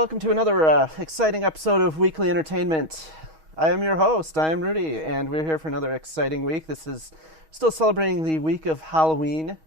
welcome to another exciting episode of Weekly Entertainment. I am your host, I am Rudy, and we're here for another exciting week. This is still celebrating the week of Halloween,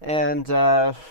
and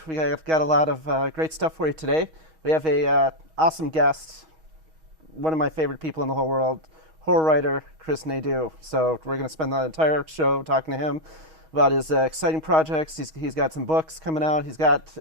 we got a lot of great stuff for you today. We have a awesome guest, one of my favorite people in the whole world, horror writer Chris Nadeau. So we're going to spend the entire show talking to him about his exciting projects. He's got some books coming out. He's got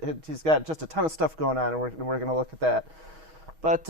just a ton of stuff going on, and we're going to look at that. But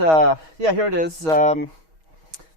yeah, here it is. The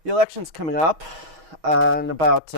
election's coming up in about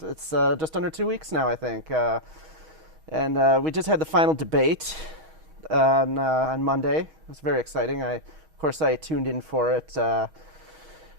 it's just under 2 weeks now, I think. And we just had the final debate on Monday. It was very exciting. Of course, I tuned in for it.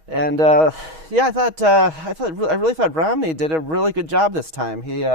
And yeah, I really thought Romney did a really good job this time. He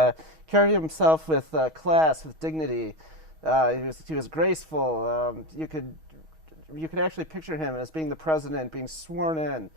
carried himself with class, with dignity. He was graceful. You could actually picture him as being the president, being sworn in,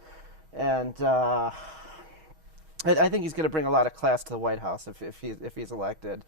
and I think he's going to bring a lot of class to the White House if he's elected.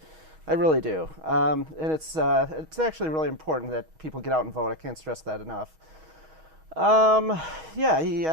I really do. And it's actually really important that people get out and vote. I can't stress that enough. Yeah, he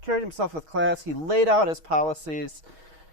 carried himself with class. He laid out his policies,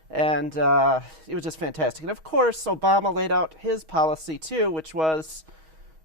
and it was just fantastic. And of course, Obama laid out his policy too, which was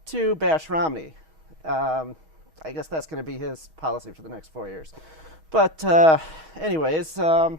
to bash Romney. I guess that's going to be his policy for the next 4 years. But anyways, he's come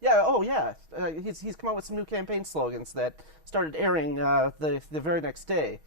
out with some new campaign slogans that started airing the very next day.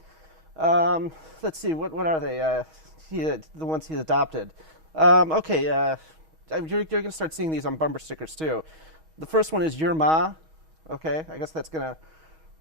Let's see, what are they? The ones he's adopted. You're going to start seeing these on bumper stickers too. The first one is "Your Ma." Okay, I guess that's going to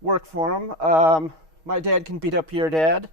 work for him. "My dad can beat up your dad."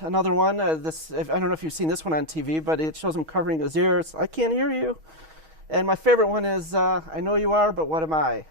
Another one. I don't know if you've seen this one on TV, but it shows him covering his ears. "I can't hear you." And my favorite one is "I know you are, but what am I?"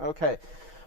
Okay.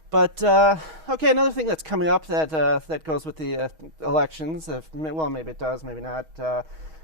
But, another thing that's coming up that goes with the elections, maybe it does, maybe not,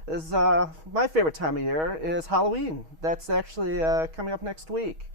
is my favorite time of year is Halloween. That's actually coming up next week.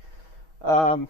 Some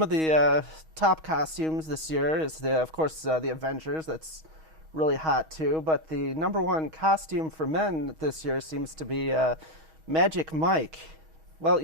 of the top costumes this year is, of course, the Avengers. That's really hot, too. But the number one costume for men this year seems to be Magic Mike. Well,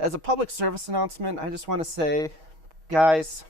as a public service announcement, I just want to say, guys,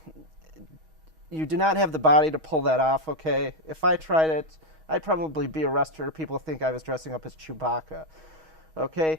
you do not have the body to pull that off, okay? If I tried it, I'd probably be arrested, or people think I was dressing up as Chewbacca, okay?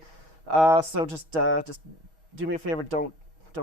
So just do me a favor, don't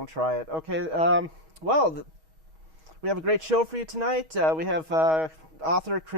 try it, okay? We have a great show for you tonight. We have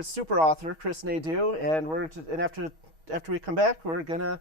super author Chris Nadeau, and after we come back, we're gonna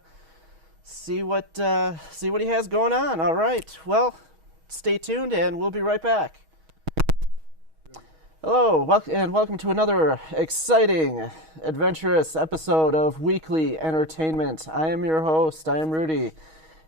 see what he has going on. All right, well, stay tuned, and we'll be right back. Hello, and welcome to another exciting, adventurous episode of Weekly Entertainment. I am your host. I am Rudy,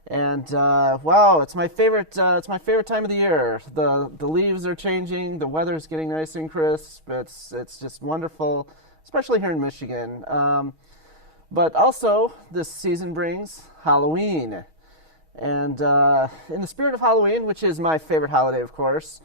and it's my favorite. It's my favorite time of the year. The leaves are changing. The weather's getting nice and crisp. It's just wonderful, especially here in Michigan. But also, this season brings Halloween. And in the spirit of Halloween, which is my favorite holiday, of course,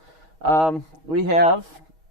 we have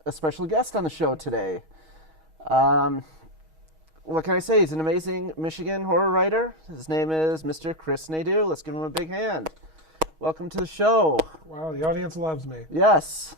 a special guest on the show today. What can I say? He's an amazing Michigan horror writer. His name is Mr. Chris Nadeau. Let's give him a big hand. Welcome to the show. Wow, the audience loves me. Yes.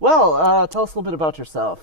Well, tell us a little bit about yourself.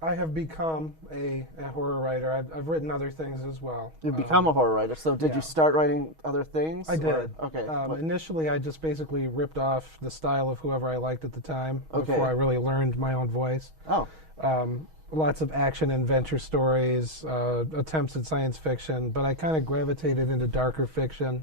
I have become a horror writer. I've written other things as well. You've become a horror writer. So did you start writing other things? I did. Okay. Initially, I just basically ripped off the style of whoever I liked at the time before I really learned my own voice. Oh. Lots of action and adventure stories, attempts at science fiction, but I kind of gravitated into darker fiction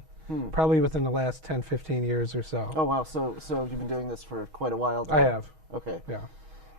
probably within the last 10, 15 years or so. Oh, wow. So you've been doing this for quite a while now? I have. Okay. Yeah.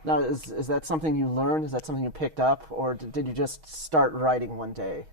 Now, is that something you learned? Is that something you picked up? Or did you just start writing one day?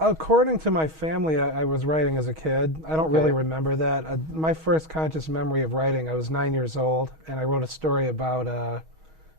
According to my family, I was writing as a kid. I don't really remember that. My first conscious memory of writing, I was 9 years old, and I wrote a story about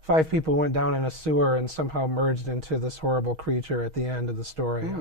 5 people went down in a sewer and somehow merged into this horrible creature at the end of the story.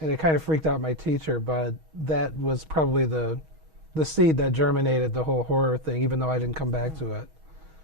And it kind of freaked out my teacher, but that was probably the seed that germinated the whole horror thing, even though I didn't come back to it.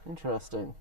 Interesting.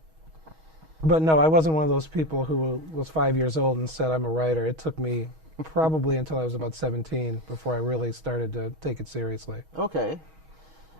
But no, I wasn't one of those people who was 5 years old and said I'm a writer. It took me probably until I was about 17 before I really started to take it seriously. Okay.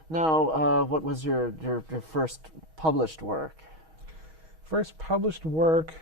Now, what was your first published work? First published work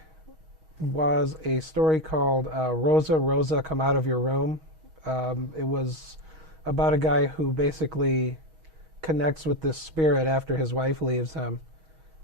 was a story called Rosa, Rosa, Come Out of Your Room. It was about a guy who basically connects with this spirit after his wife leaves him,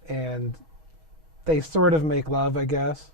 and they sort of make love, I guess,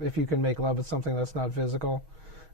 if you can make love with something that's not physical.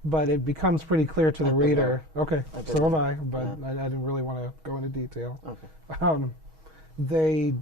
But it becomes pretty clear to the reader. Okay, so am I, but yeah. I didn't really want to go into detail. Okay. They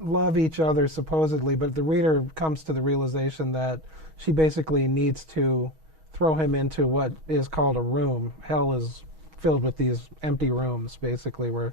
love each other supposedly, but the reader comes to the realization that she basically needs to throw him into what is called a room. Hell is filled with these empty rooms, basically, where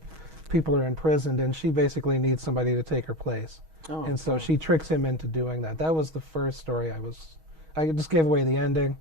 people are imprisoned, and she basically needs somebody to take her place. Oh, and so she tricks him into doing that. That was the first story I just gave away the ending.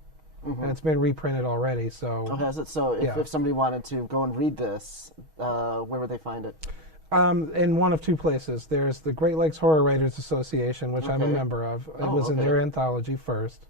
Mm-hmm. And it's been reprinted already, so... Oh, has it? So if somebody wanted to go and read this, where would they find it? In one of two places. There's the Great Lakes Horror Writers Association, which I'm a member of. It was in their anthology first.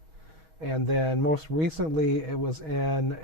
And then most recently it was in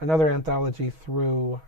another anthology through...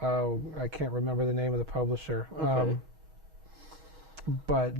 I can't remember the name of the publisher. Okay. But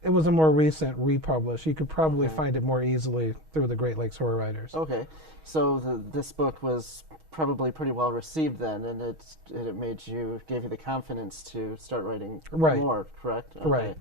it was a more recent republish. You could probably find it more easily through the Great Lakes Horror Writers. Okay, so this book was probably pretty well received then, and it gave you the confidence to start writing more, correct? Okay. Right.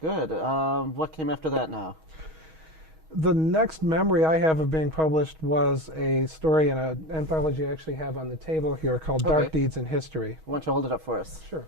Good. What came after that now? The next memory I have of being published was a story in an anthology I actually have on the table here called Dark Deeds in History. Why don't you hold it up for us? Sure.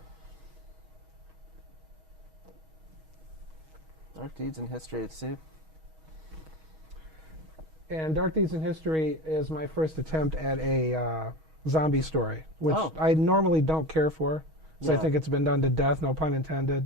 Dark Deeds in History, let's see. And Dark Deeds in History is my first attempt at a zombie story, which I normally don't care for, because I think it's been done to death, no pun intended.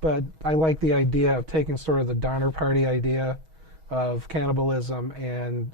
But I like the idea of taking sort of the Donner Party idea of cannibalism and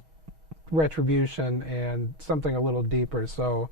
retribution and something a little deeper. So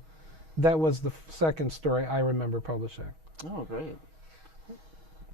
that was the second story I remember publishing. Oh, great.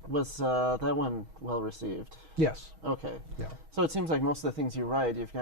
Was that one well received? Yes. Okay. Yeah. So it seems like most of the things you write, you've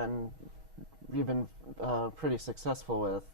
been pretty successful with.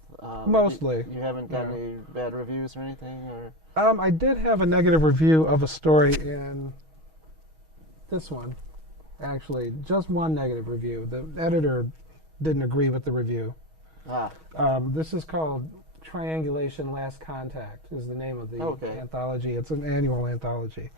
Mostly. You haven't got any bad reviews or anything, or? I did have a negative review of a story in this one. Actually, just one negative review. The editor didn't agree with the review. This is called Triangulation Last Contact is the name of the anthology. It's an annual anthology.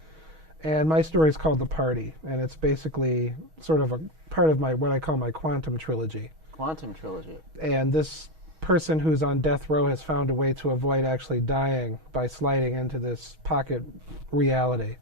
And my story is called The Party, and it's basically sort of a part of what I call my quantum trilogy. Quantum trilogy. And this person who's on death row has found a way to avoid actually dying by sliding into this pocket reality.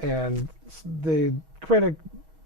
And the critic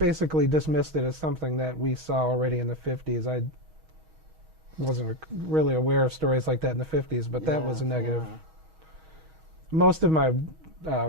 basically dismissed it as something that we saw already in the 50s. I wasn't really aware of stories like that in the 50s, but that was a negative. Most of my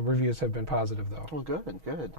reviews have been positive, though. Well, good.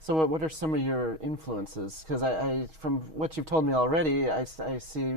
So what are some of your influences? Because I from what you've told me already, I see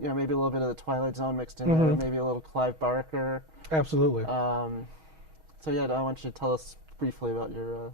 maybe a little bit of the Twilight Zone mixed in there, maybe a little Clive Barker. Absolutely. So yeah, I want you to tell us briefly about your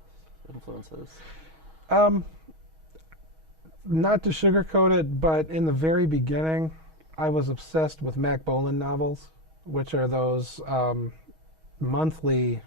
influences. Not to sugarcoat it, but in the very beginning, I was obsessed with Mac Bolan novels, which are those monthly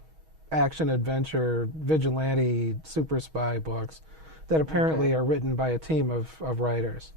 action-adventure, vigilante, super spy books that apparently are written by a team of writers.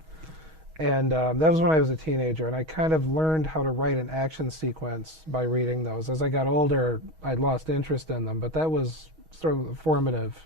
And that was when I was a teenager, and I kind of learned how to write an action sequence by reading those. As I got older, I lost interest in them, but that was sort of a formative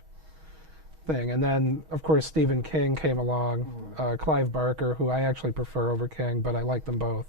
thing. And then, of course, Stephen King came along, Clive Barker, who I actually prefer over King, but I like them both.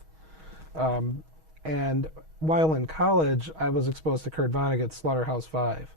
And while in college, I was exposed to Kurt Vonnegut's Slaughterhouse-Five.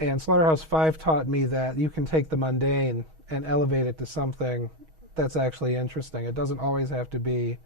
And Slaughterhouse-Five taught me that you can take the mundane and elevate it to something that's actually interesting. It doesn't always have to be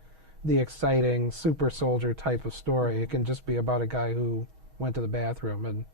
the exciting super soldier type of story. It can just be about a guy who went to the bathroom and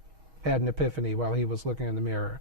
had an epiphany while he was looking in the mirror.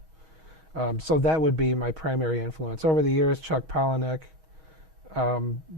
So that would be my primary influence. Over the years, Chuck Palahniuk,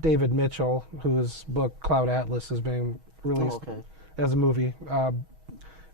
David Mitchell, whose book Cloud Atlas is being released as a movie.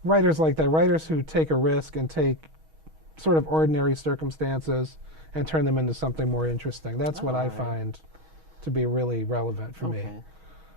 Writers like that, writers who take a risk and take sort of ordinary circumstances and turn them into something more interesting. That's what I find to be really relevant for me.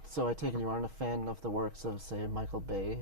So I take it you aren't a fan of the works of, say, Michael Bay?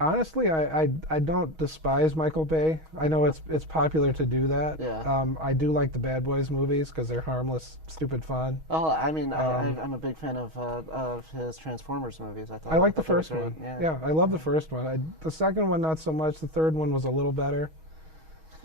Honestly, I don't despise Michael Bay. I know it's popular to do that. Yeah. I do like the Bad Boys movies because they're harmless, stupid fun. Oh, I mean, I'm a big fan of his Transformers movies. I like the first one. Yeah, I love the first one. The second one, not so much. The third one was a little better.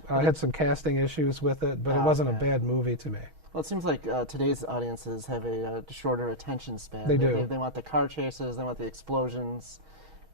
I had some casting issues with it, but it wasn't a bad movie to me. Well, it seems like today's audiences have a shorter attention span. They do. They want the car chases, they want the explosions.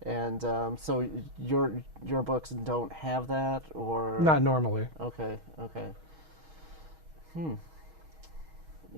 And so your books don't have that, or not normally. Okay.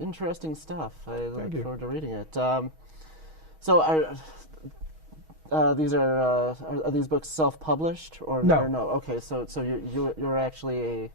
Interesting stuff. I look forward to reading it. So are these books self-published or no? Or no. Okay, so you're actually a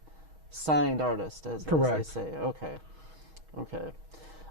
signed artist, as they say. Okay.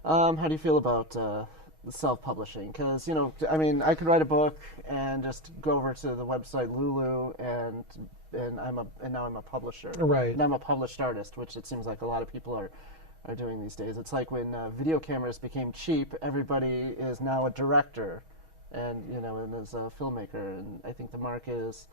How do you feel about self-publishing? Because I mean, I could write a book and just go over to the website Lulu and now I'm a publisher. Right. And I'm a published artist, which it seems like a lot of people are doing these days. It's like when video cameras became cheap, everybody is now a director, and and is a filmmaker. And I think the market is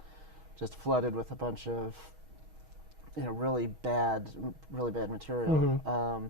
just flooded with a bunch of really bad material. Mm-hmm.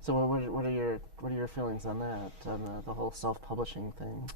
So what are your feelings on that, on the whole self-publishing thing?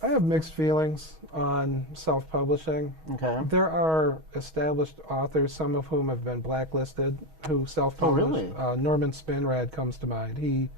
I have mixed feelings on self-publishing. Okay. There are established authors, some of whom have been blacklisted, who self-published. Oh, really? Norman Spinrad comes to mind. He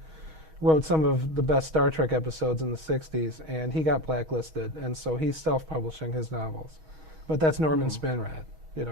wrote some of the best Star Trek episodes in the 60s, and he got blacklisted, and so he's self-publishing his novels. But that's Norman Spinrad.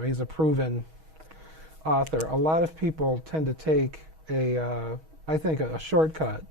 He's a proven author. A lot of people tend to take I think a shortcut,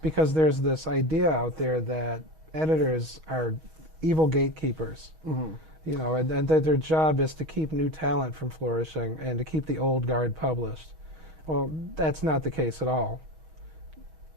because there's this idea out there that editors are evil gatekeepers, and that their job is to keep new talent from flourishing and to keep the old guard published. Well, that's not the case at all.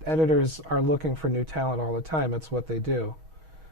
Editors are looking for new talent all the time. It's what they do.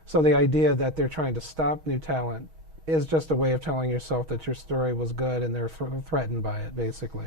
So the idea that they're trying to stop new talent is just a way of telling yourself that your story was good and they're threatened by it, basically.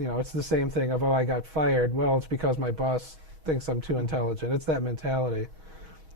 It's the same thing of, I got fired. Well, it's because my boss thinks I'm too intelligent. It's that mentality.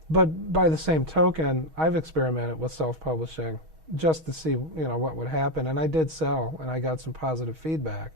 But by the same token, I've experimented with self-publishing just to see, what would happen. And I did sell, and I got some positive feedback.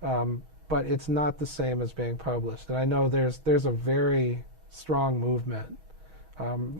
But it's not the same as being published. And I know there's a very strong movement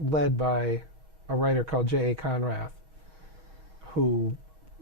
led by a writer called J.A. Conrath, who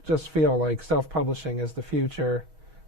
just feel like self-publishing is the future.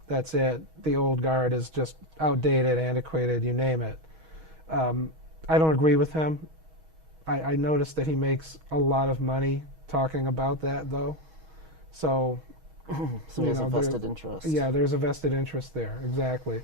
That's it. The old guard is just outdated, antiquated, you name it. I don't agree with him. I noticed that he makes a lot of money talking about that, though. So he has a vested interest. Yeah, there's a vested interest there, exactly.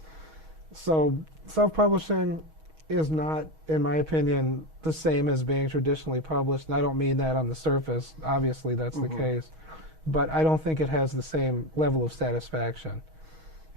So self-publishing is not, in my opinion, the same as being traditionally published. And I don't mean that on the surface. Obviously, that's the case. But I don't think it has the same level of satisfaction.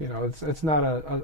It's not a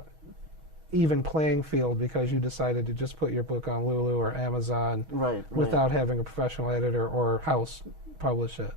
even playing field because you decided to just put your book on Lulu or Amazon without having a professional editor or house publish it.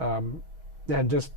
And just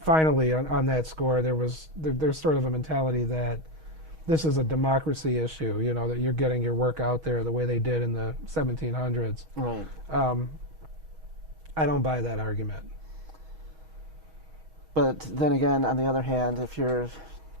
finally, on that score, there's sort of a mentality that this is a democracy issue, that you're getting your work out there the way they did in the 1700s. Right. I don't buy that argument. But then again, on the other hand, if you're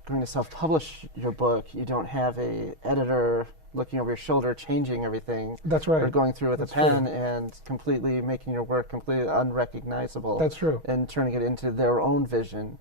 going to self-publish your book, you don't have a editor looking over your shoulder, changing everything. That's right. Or going through with a pen and completely making your work completely unrecognizable. That's true. And turning it into their own vision,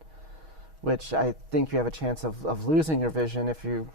which I think you have a chance of losing your vision if you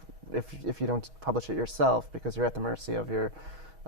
don't publish it yourself, because you're at the mercy of your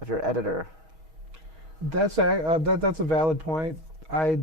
editor. That's a valid point. I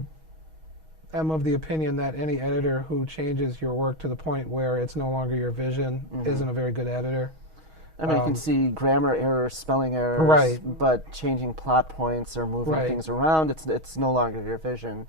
am of the opinion that any editor who changes your work to the point where it's no longer your vision isn't a very good editor. I mean, you can see grammar errors, spelling errors, but changing plot points or moving things around, it's no longer your vision.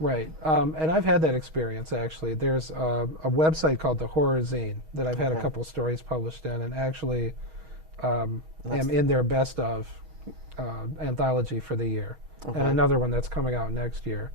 Right, and I've had that experience, actually. There's a website called the Horror Zine that I've had a couple stories published in, and actually am in their best of anthology for the year, Okay. and another one that's coming out next year.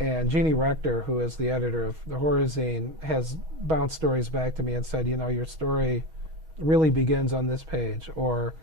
And Jeannie Rector, who is the editor of the Horror Zine, has bounced stories back to me and said, your story really begins on this page, or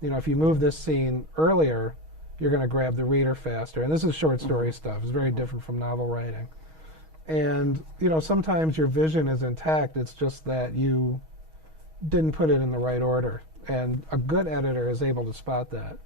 if you move this scene earlier, you're going to grab the reader faster. And this is short story stuff. It's very different from novel writing. And sometimes your vision is intact. It's just that you didn't put it in the right order. And a good editor is able to spot that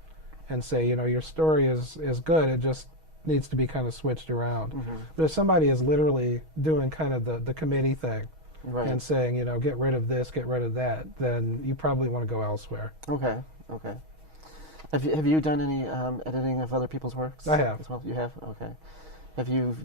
and say, your story is good. It just needs to be kind of switched around. But if somebody is literally doing kind of the committee thing, Right. and saying, get rid of this, get rid of that, then you probably want to go elsewhere. Okay. Have you done any editing of other people's works? I have. As well? You have? Okay. Have you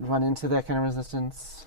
run into that kind of resistance?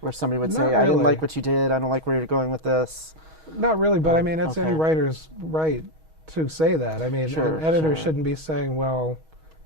Where somebody would say, Not I didn't really. like what you did, I don't like where you're going with this. Not really, but I mean, it's Okay. any writer's right to say that. I mean, Sure, an editor sure. shouldn't be saying, well,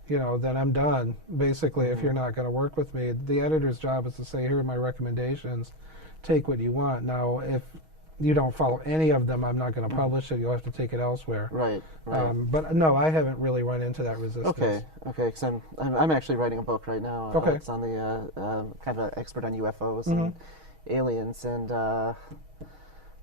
then I'm done, basically, if you're not going to work with me. The editor's job is to say, here are my recommendations, take what you want. Now, if you don't follow any of them, I'm not going to publish it. You'll have to take it elsewhere. Right. But no, I haven't really run into that resistance. Okay, because I'm actually writing a book right now. Okay. It's on the kind of an expert on UFOs Mm-hmm. and aliens, and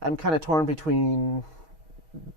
I'm kind of torn between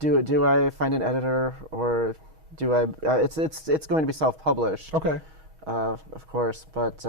do I find an editor, or do I? It's going to be self-published, Okay. of course, but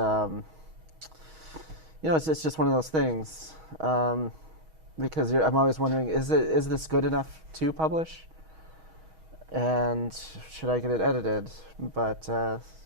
it's just one of those things. Because I'm always wondering, is this good enough to publish? And should I get it edited? But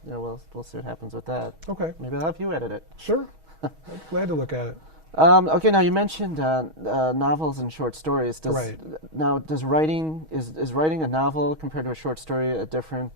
we'll see what happens with that. Okay. Maybe I'll have you edit it. Sure. I'm glad to look at it. Okay, now you mentioned novels and short stories. Right. Now, does writing is writing a novel compared to a short story a different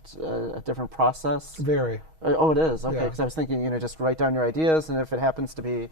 process? Very. Oh, it is. Okay, Yeah. because I was thinking, just write down your ideas, and if it happens to be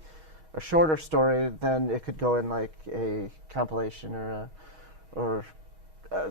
a shorter story, then it could go in like a compilation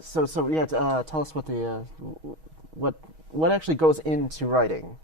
so yeah. Tell us what the what actually goes into writing.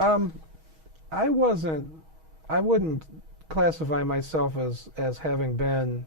I wouldn't classify myself as having been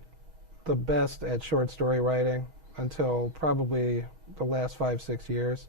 the best at short story writing until probably the last 5-6 years.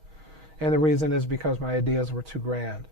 And the reason is because my ideas were too grand.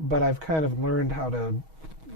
But I've kind of learned how to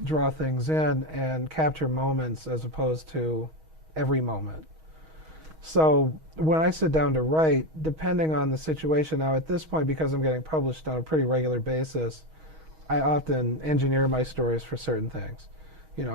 draw things in and capture moments as opposed to every moment. So when I sit down to write, depending on the situation, now at this point, because I'm getting published on a pretty regular basis, I often engineer my stories for certain things.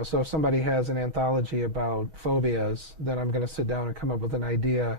So if somebody has an anthology about phobias, then I'm going to sit down and come up with an idea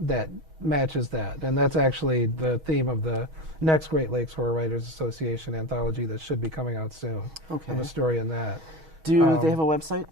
that matches that. And that's actually the theme of the next Great Lakes Horror Writers Association anthology that should be coming out soon. Okay. And a story in that. Do they have a website?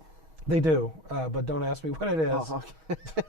They do, but don't ask me what it is. Oh,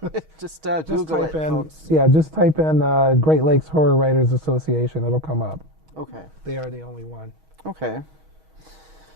okay. Just Just Google type it, in, folks. yeah, just type in Great Lakes Horror Writers Association. It'll come up. Okay. They are the only one. Okay.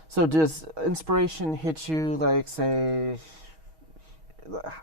So does inspiration hit you, like, say,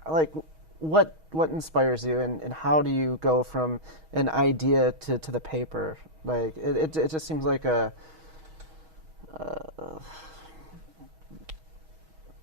like, what inspires you, and how do you go from an idea to the paper? Like, it just seems like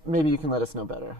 maybe you can let us know better.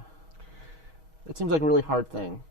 It seems like a really hard thing.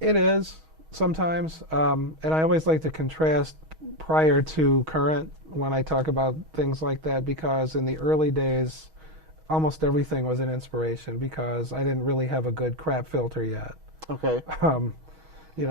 It is sometimes, and I always like to contrast prior to current when I talk about things like that, because in the early days, almost everything was an inspiration because I didn't really have a good crap filter yet. Okay.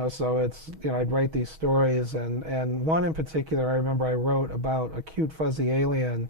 So it's, I'd write these stories, and one in particular, I remember I wrote about a cute fuzzy alien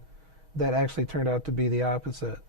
that actually turned out to be the opposite.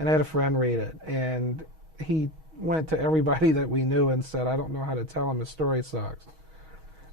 And I had a friend read it, and he went to everybody that we knew and said, I don't know how to tell him his story sucks.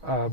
I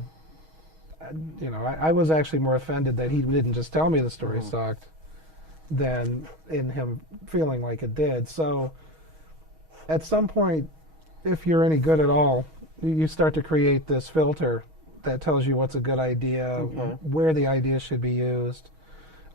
was actually more offended that he didn't just tell me the story sucked than in him feeling like it did. So at some point, if you're any good at all, you start to create this filter that tells you what's a good idea, where the idea should be used.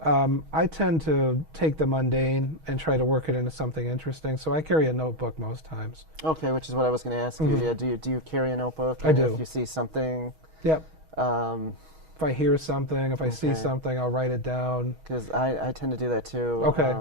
I tend to take the mundane and try to work it into something interesting, so I carry a notebook most times. Okay, which is what I was going to ask you. Yeah, do you carry a notebook? I do. If you see something, Yep. If I hear something, if I see something, I'll write it down. Because I tend to do that too. Okay.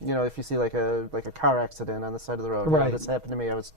If you see like a car accident on the side of the road, Right. this happened to me. I was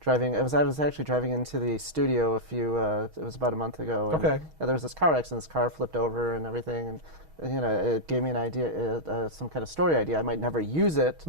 driving. I was actually driving into the studio it was about a month ago. And, Okay. there was this car accident. This car flipped over and everything, and it gave me an idea, some kind of story idea. I might never use it,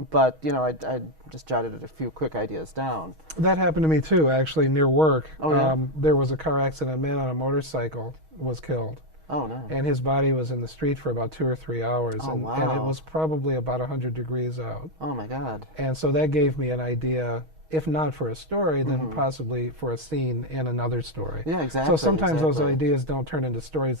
but I just jotted a few quick ideas down. That happened to me too, actually, near work. Oh, yeah? There was a car accident. A man on a motorcycle was killed. Oh, no. And his body was in the street for about 2 or 3 hours. Oh, and wow. it was probably about 100 degrees out. Oh, my God. And so that gave me an idea, if not for a story, then possibly for a scene in another story. Yeah, exactly. So sometimes those ideas don't turn into stories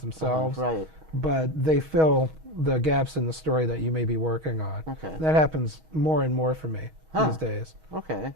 themselves, right. but they fill the gaps in the story that you may be working on. Okay. That happens more and more for me these days. Okay.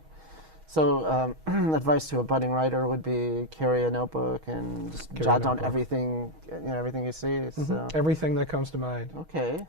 So advice to a budding writer would be carry a notebook and just jot down everything, everything you see. So. Everything that comes to mind. Okay.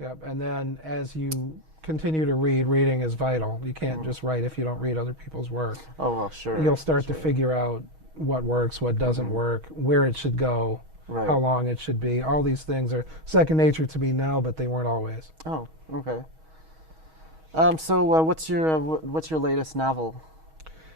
Yep. And then as you continue to read, reading is vital. You can't just write if you don't read other people's work. Oh, well, sure. You'll start to figure out what works, what doesn't work, where it should go, how long it should be. All these things are second nature to me now, but they weren't always. Oh, okay. So what's your latest novel?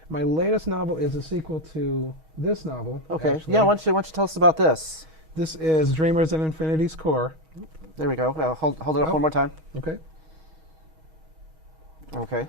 My latest novel is a sequel to this novel. Okay. Actually. Yeah. Why don't you tell us about this? This is Dreamers and Infinity's Core. There we go. Hold it up one more time. Okay. Okay.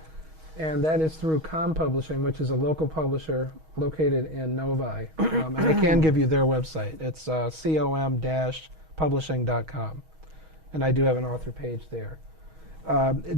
And that is through Com Publishing, which is a local publisher located in Novi. And I can give you their website. It's com-publishing.com. And I do have an author page there.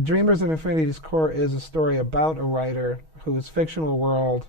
Dreamers and Infinity's Core is a story about a writer whose fictional world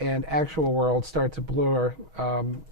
and actual world start to blur,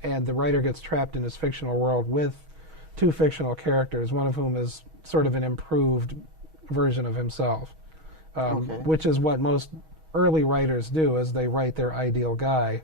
and the writer gets trapped in his fictional world with two fictional characters, one of whom is sort of an improved version of himself, which is what most early writers do, is they write their ideal guy,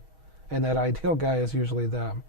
and that ideal guy is usually them.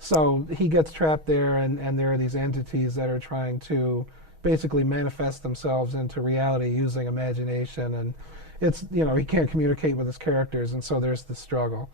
So he gets trapped there, and there are these entities that are trying to basically manifest themselves into reality using imagination, and it's, he can't communicate with his characters, and so there's the struggle.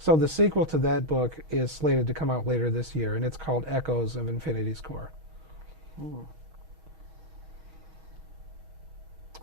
So the sequel to that book is slated to come out later this year, and it's called Echoes of Infinity's Core.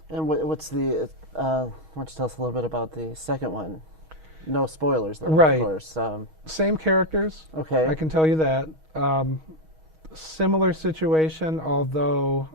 And what's the? Why don't you tell us a little bit about the second one? No spoilers, though, right. Of course. Same characters. Okay. I can tell you that. Similar situation, although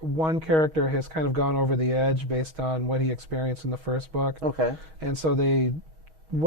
one character has kind of gone over the edge based on what he experienced in the first book. Okay. And so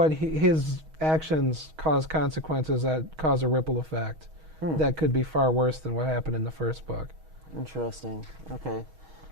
his actions cause consequences that cause a ripple effect that could be far worse than what happened in the first book. Interesting. Okay.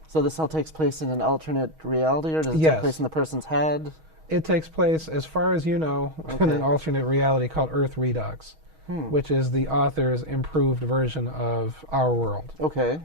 So this all takes place in an alternate reality, or does it take place in the person's head? It takes place, as far as you know, in an alternate reality called Earth Redux, which is the author's improved version of our world. Okay.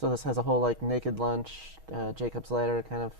So this has a whole Naked Lunch, Jacob's Ladder kind of.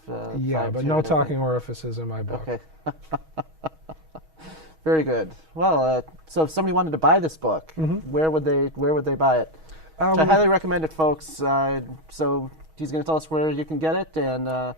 Yeah, but no talking orifices in my book. Okay. Very good. Well, so if somebody wanted to buy this book, where would they buy it? I highly recommend it, folks. So he's going to tell us where you can get it, and.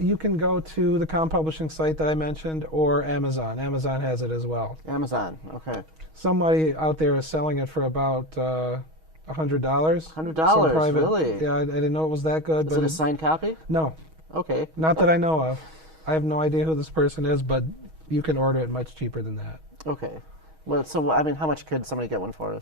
You can go to the Com Publishing site that I mentioned, or Amazon. Amazon has it as well. Amazon, okay. Somebody out there is selling it for about $100. $100, really? Yeah, I didn't know it was that good. Is it a signed copy? No. Okay. Not that I know of. I have no idea who this person is, but you can order it much cheaper than that. Okay. Well, so how much could somebody get one for?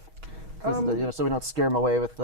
So we don't scare them away with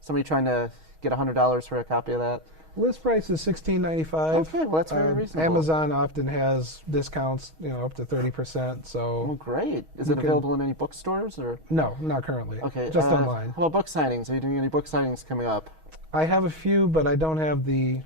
somebody trying to get $100 for a copy of that. List price is $16.95. Okay, well that's very reasonable. Amazon often has discounts, up to 30%. So. Well, great. Is it available in any bookstores or? No, not currently. Okay, just online. How about book signings? Are you doing any book signings coming up? I have a few, but I don't have the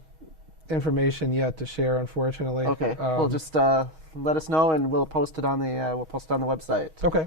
information yet to share, unfortunately. Okay, well just let us know, and we'll post it on the website. Okay.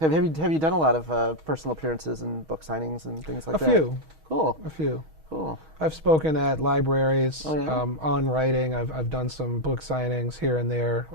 Have you done a lot of personal appearances and book signings and things like that? A few. Cool. A few. Cool. I've spoken at libraries on writing. I've done some book signings here and there.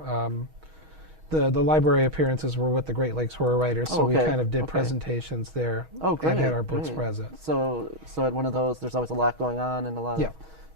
The library appearances were with the Great Lakes Horror Writers, so we kind of did presentations there. Oh, great. And had our books present. So at one of those, there's always a lot going on and a lot of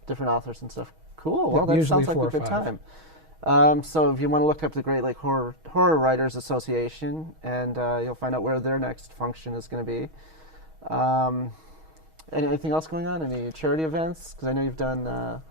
different authors and stuff. Cool. Well, that sounds like a good time. So if you want to look up the Great Lake Horror Writers Association, and you'll find out where their next function is going to be. Anything else going on? Any charity events? Because I know you've done.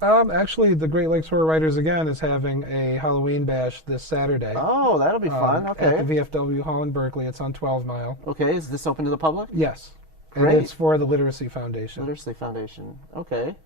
Actually, the Great Lakes Horror Writers again is having a Halloween bash this Saturday. Oh, that'll be fun. Okay. At the VFW Hall in Berkeley. It's on 12 Mile. Okay, is this open to the public? Yes. Great. And it's for the Literacy Foundation. Literacy Foundation. Okay.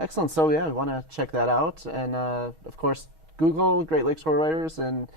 Excellent. So, yeah, I want to check that out. And, of course, Google Great Lakes Horror Writers, and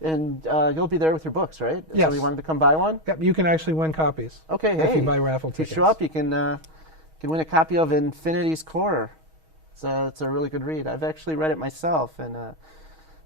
you'll be there with your books, right? Yes. So you wanted to come buy one? Yep, you can actually win copies. Okay, if hey. you buy raffle If you tickets. show up, you can win a copy of Infinity's Core. It's a really good read. I've actually read it myself, and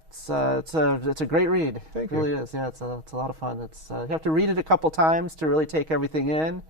it's a great read. Thank it really is. Yeah, it's a lot of fun. You have to read it a couple times to really take everything in.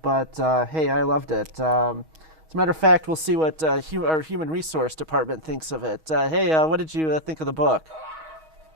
But hey, I loved it. As a matter of fact, we'll see what our human resource department thinks of it. Hey, what did you think of the book?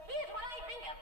Here's what I think of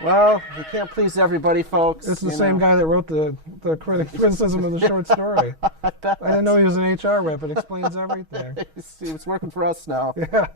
you. Well, you can't please everybody, folks. It's the same guy that wrote the criticism of the short story. I didn't know he was an HR rep. It explains everything. He's working for us now. Yeah.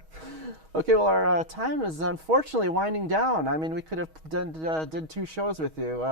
Okay, well, our time is unfortunately winding down. I mean, we could have did 2 shows with you.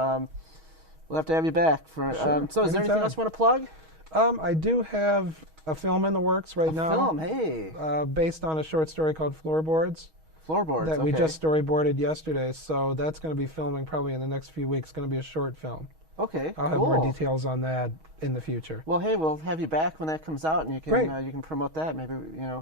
We'll have to have you back for. Sure. So, is there anything else you want to plug? I do have a film in the works right now. Film, hey. Based on a short story called Floorboards. Floorboards. That we okay. just storyboarded yesterday. So that's going to be filming probably in the next few weeks. It's going to be a short film. Okay. I'll have more details on that in the future. Well, hey, we'll have you back when that comes out, and you can Great. You can promote that. Maybe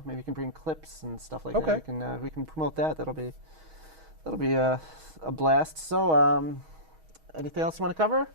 maybe you can bring clips and stuff like Okay. that. We can promote that. That'll be a blast. So, anything else you want to cover?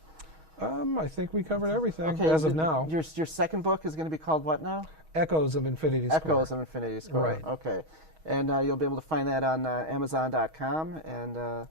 I think we covered everything Okay. as of now. Your second book is going to be called what now? Echoes of Infinity's Core. Echoes of Infinity's Core. Right. Okay. And you'll be able to find that on Amazon.com, and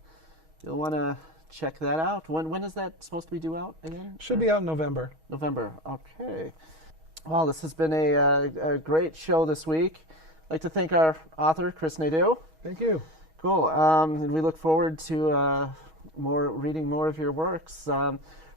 you'll want to check that out. When is that supposed to be due out again? Should be out in November. November. Okay. Well, this has been a great show this week. I'd like to thank our author, Chris Nadeau. Thank you. Cool. And we look forward to reading more of your works.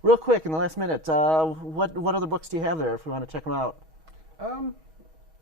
Real quick, in the last minute, what other books do you have there if we want to check them out?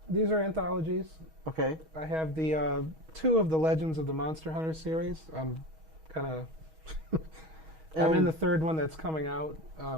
These are anthologies. Okay. I have the 2 of the Legends of the Monster Hunter series. I'm kind of. I'm in the 3rd one that's coming out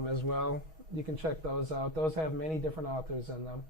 as well. You can check those out. Those have many different authors in them.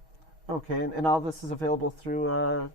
Okay, and all this is available through.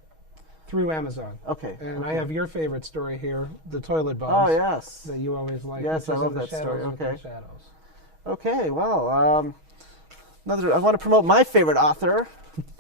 Through Amazon. Okay. And okay. I have your favorite story here, the toilet bombs. Oh yes. That you always like. Yes, I Pictures love of the that story. shadows Okay. within shadows. Okay. Well, I want to promote my favorite author,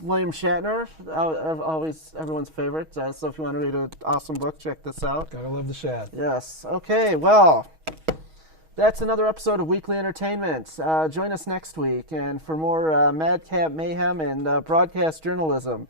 William Shatner. Always everyone's favorite. So if you want to read an awesome book, check this out. Gotta love the Shad. Yes. Okay. Well, that's another episode of Weekly Entertainment. Join us next week, and for more madcap mayhem and broadcast journalism.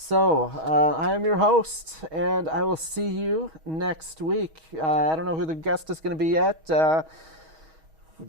So, I am your host, and I will see you next week. I don't know who the guest is going to be yet. You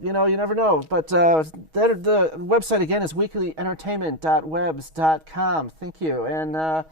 never know. But the website, again, is weeklyentertainment.webs.com. Thank you. And,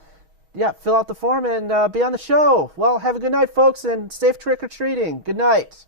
fill out the form and be on the show. Well, have a good night, folks, and safe trick-or-treating. Good night.